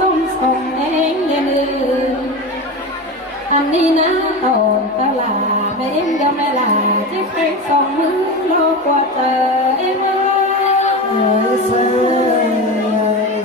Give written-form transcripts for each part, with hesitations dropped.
ส้มส่งเองเดือนอันนี้นะตอนตลาดเองก็ไม่ลาที่ใครส่งมือโลกว่าเจอเองเซ่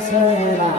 เซ่ลา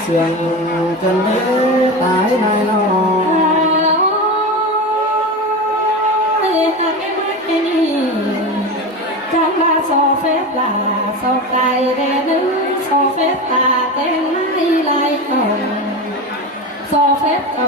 เสียงจนเลือตายในนองจังลาโซเฟตลาโซไก่เดนึงโซเฟตตาเต้นไล่อ่อนโซเฟตโต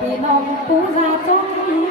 พี่น้องปูซาจง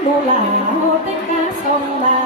ดูลาโฮเตกาทรงลา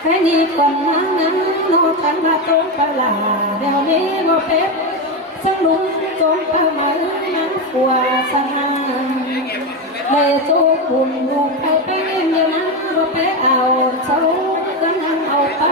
แค่นี้คนนั้นโนทันมาจงปลาเดี๋ยวนี้โนเป็ดสังลุงจงปลามานั้นกัวสังเลยจูบุญลุงไปเป็นยังนั้นโนเป็ดเอาโซกันเอาไป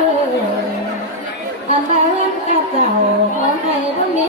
อันนั้นก็เจ้าให้ต้องมี